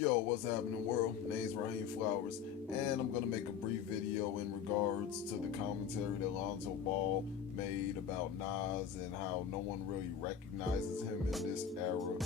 Yo, what's happening, world? My name's Raheem Flowers, and I'm gonna make a brief video in regards to the commentary that Lonzo Ball made about Nas and how no one really recognizes him in this era,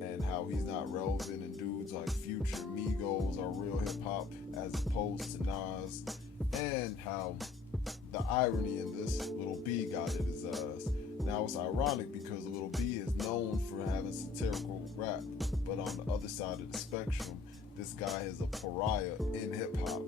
and how he's not relevant, and dudes like Future, Migos are real hip hop as opposed to Nas, and how the irony in this, Lil B got it his ass. Now it's ironic because Lil B is known for having satirical rap, but on the other side of the spectrum, this guy is a pariah in hip hop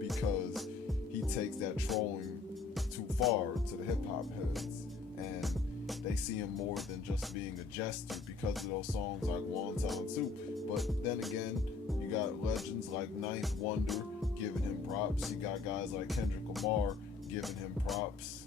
because he takes that trolling too far to the hip hop heads, and they see him more than just being a jester because of those songs like Wonton Soup. But then again, you got legends like Ninth Wonder giving him props. You got guys like Kendrick Lamar giving him props.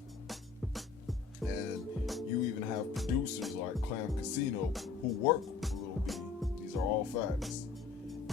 And you even have producers like Clam Casino who work with Lil B. These are all facts.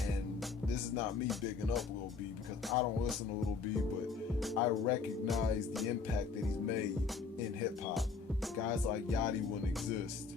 And this is not me bigging up Lil B because I don't listen to Lil B, but I recognize the impact that he's made in hip hop. Guys like Yachty wouldn't exist,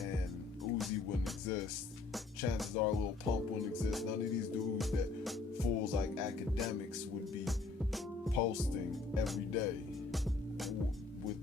and Uzi wouldn't exist. Chances are Lil Pump wouldn't exist. None of these dudes that fools like academics would be posting every day would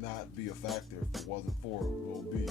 not be a factor if it wasn't for Lil B.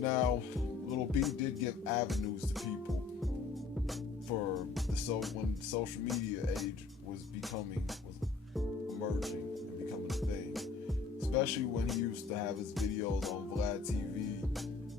Now, Lil B did give avenues to people for when the social media age was emerging and becoming a thing. Especially when he used to have his videos on Vlad TV,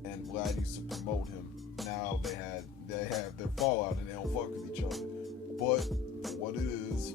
and Vlad used to promote him. Now they have their fallout and they don't fuck with each other. But what it is,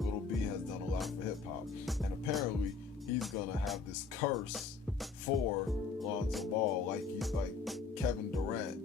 Lil B has done a lot for hip hop, and apparently he's gonna have this curse for Lonzo Ball, like he's like Kevin Durant.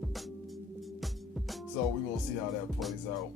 So we're gonna see how that plays out.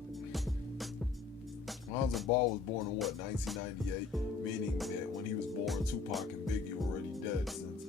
Lonzo Ball was born in 1998, meaning that when he was born, Tupac and Biggie were already dead, since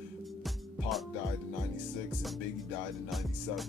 Pac died in 96 and Biggie died in 97.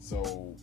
So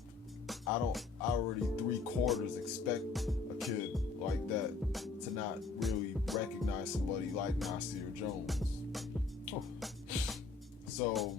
I already 3/4 expect a kid like that to not really recognize somebody like Nasir Jones. So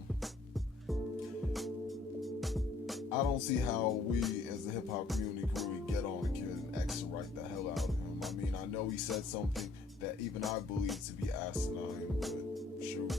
I don't see how we as the hip hop community can really get on a kid and extradite the hell out of him. I mean, I know he said something that even I believe to be asinine, but shoot.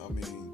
I mean,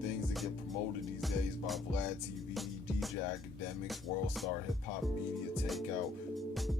the things that get promoted these days by Vlad TV, DJ Academics, World Star Hip Hop Media Takeout,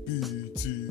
BT,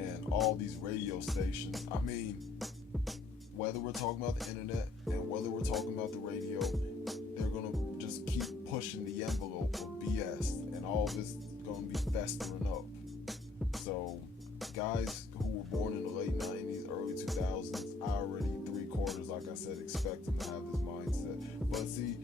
and all these radio stations. I mean, whether we're talking about the internet and whether we're talking about the radio, they're gonna just keep pushing the envelope of BS, and all this is gonna be festering up. So guys who were born in the late 90s, early 2000s, I already 3/4, like I said, expect them to have this mindset. But see,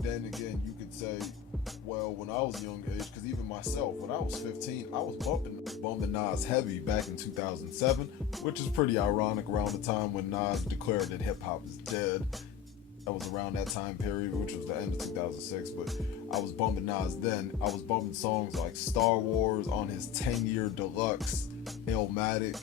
then again, you could say, well, when I was young age, because even myself, when I was 15, I was bumping Nas heavy back in 2007, which is pretty ironic around the time when Nas declared that hip hop is dead. That was around that time period, which was the end of 2006, but I was bumping Nas then. I was bumping songs like Star Wars on his 10-year deluxe, Illmatic.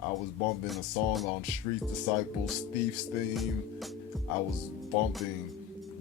I was bumping a song on Street Disciples, Thief's Theme. I was bumping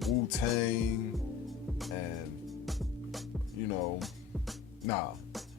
Wu-Tang, and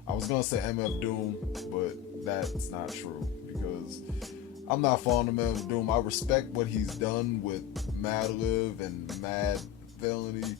I was gonna say MF Doom, but that's not true because I'm not fond of MF Doom. I respect what he's done with Madlib and Mad Villain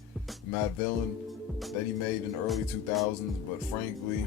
that he made in the early 2000s, but frankly,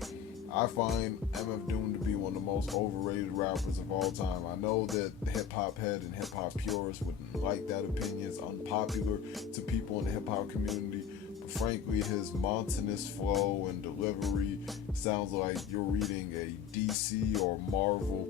I find MF Doom to be one of the most overrated rappers of all time. I know that the hip hop head and hip hop purists wouldn't like that opinion. It's unpopular to people in the hip hop community. But frankly, his monotonous flow and delivery sounds like you're reading a DC or Marvel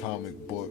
comic book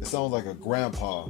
it sounds like a grandpa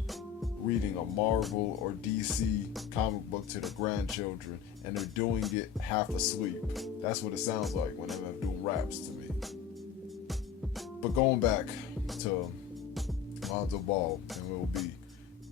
reading a Marvel or DC comic book to the grandchildren, and they're doing it half asleep. That's what it sounds like when MF Doom raps to me. But going back to Lonzo Ball and Lil B,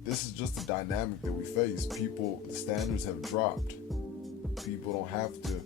this is just the dynamic that we face. The standards have dropped. People don't have to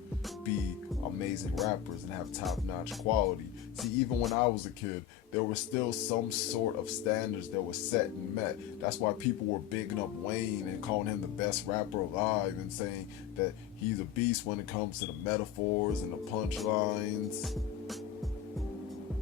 be amazing rappers and have top-notch quality See, even when I was a kid, there was still some sort of standards that were set and met. That's why people were bigging up Wayne and calling him the best rapper alive and saying that he's a beast when it comes to the metaphors and the punchlines.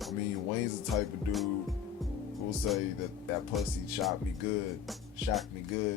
I mean, Wayne's the type of dude who'll say that pussy shocked me good,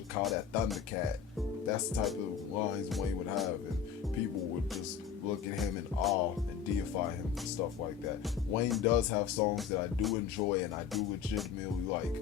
call that Thundercat. That's the type of lines Wayne would have, and people would just look at him in awe and deify him for stuff like that. Wayne does have songs that I do enjoy and I do legitimately like.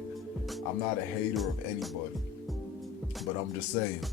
I'm not a hater of anybody, but I'm just saying,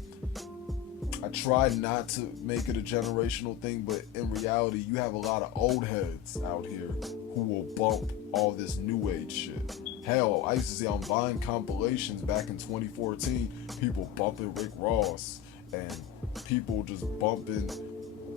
I try not to make it a generational thing, but in reality, you have a lot of old heads out here who will bump all this new age shit. Hell, I used to see on Vine compilations back in 2014, people bumping Rick Ross and people just bumping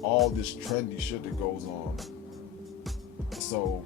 all this trendy shit that goes on. So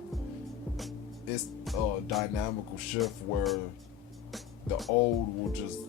it's a dynamical shift where the old will just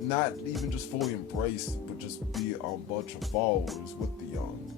not even just fully embrace, but just be a bunch of followers with the young.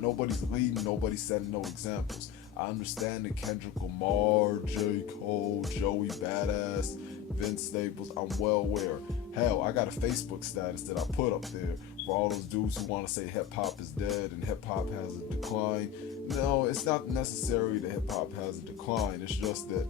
Nobody's leading, nobody's setting no examples. I understand that Kendrick Lamar, J. Cole, Joey Badass, Vince Staples, I'm well aware. Hell, I got a Facebook status that I put up there for all those dudes who want to say hip-hop is dead and hip-hop has a decline. No, it's not necessary that hip-hop has a decline. It's just that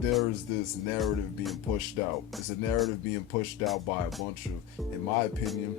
there's this narrative being pushed out. It's a narrative being pushed out by a bunch of, in my opinion,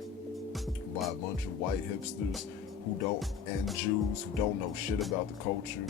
by a bunch of white hipsters who don't, and Jews who don't know shit about the culture.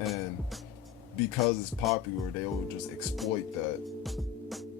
And because it's popular, they will just exploit that.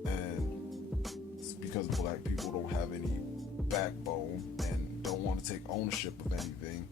And it's because black people don't have any backbone and don't want to take ownership of anything.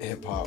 Hip hop,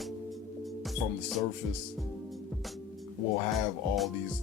from the surface, will have all these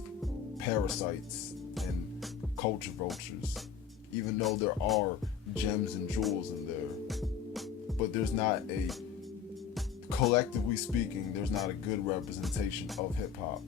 parasites and culture vultures, even though there are gems and jewels in there. But there's not a, collectively speaking, there's not a good representation of hip hop.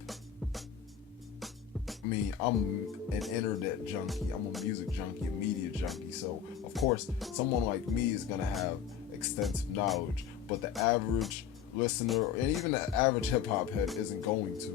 I mean, I'm an internet junkie, I'm a music junkie, a media junkie, so of course someone like me is gonna have extensive knowledge, but the average listener and even the average hip hop head isn't going to.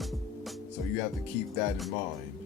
So you have to keep that in mind.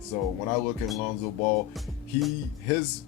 So when I look at Lonzo Ball, his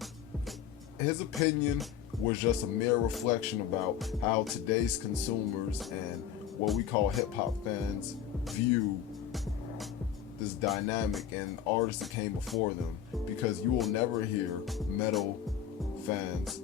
opinion was just a mere reflection about how today's consumers and what we call hip-hop fans view this dynamic and artists that came before them, because you will never hear metal fans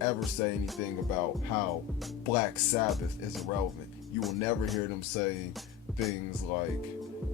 ever say anything about how Black Sabbath is irrelevant. You will never hear them saying things like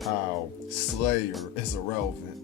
how Slayer is irrelevant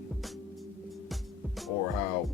or how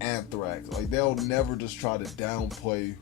Anthrax, like they'll never just try to downplay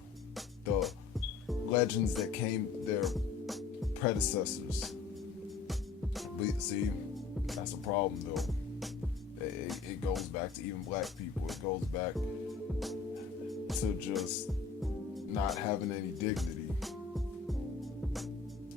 the legends that came their predecessors. But see, that's a problem though. It goes back to even black people. It goes back to just not having any dignity.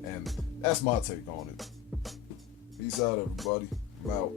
And that's my take on it. Peace out, everybody. I'm out.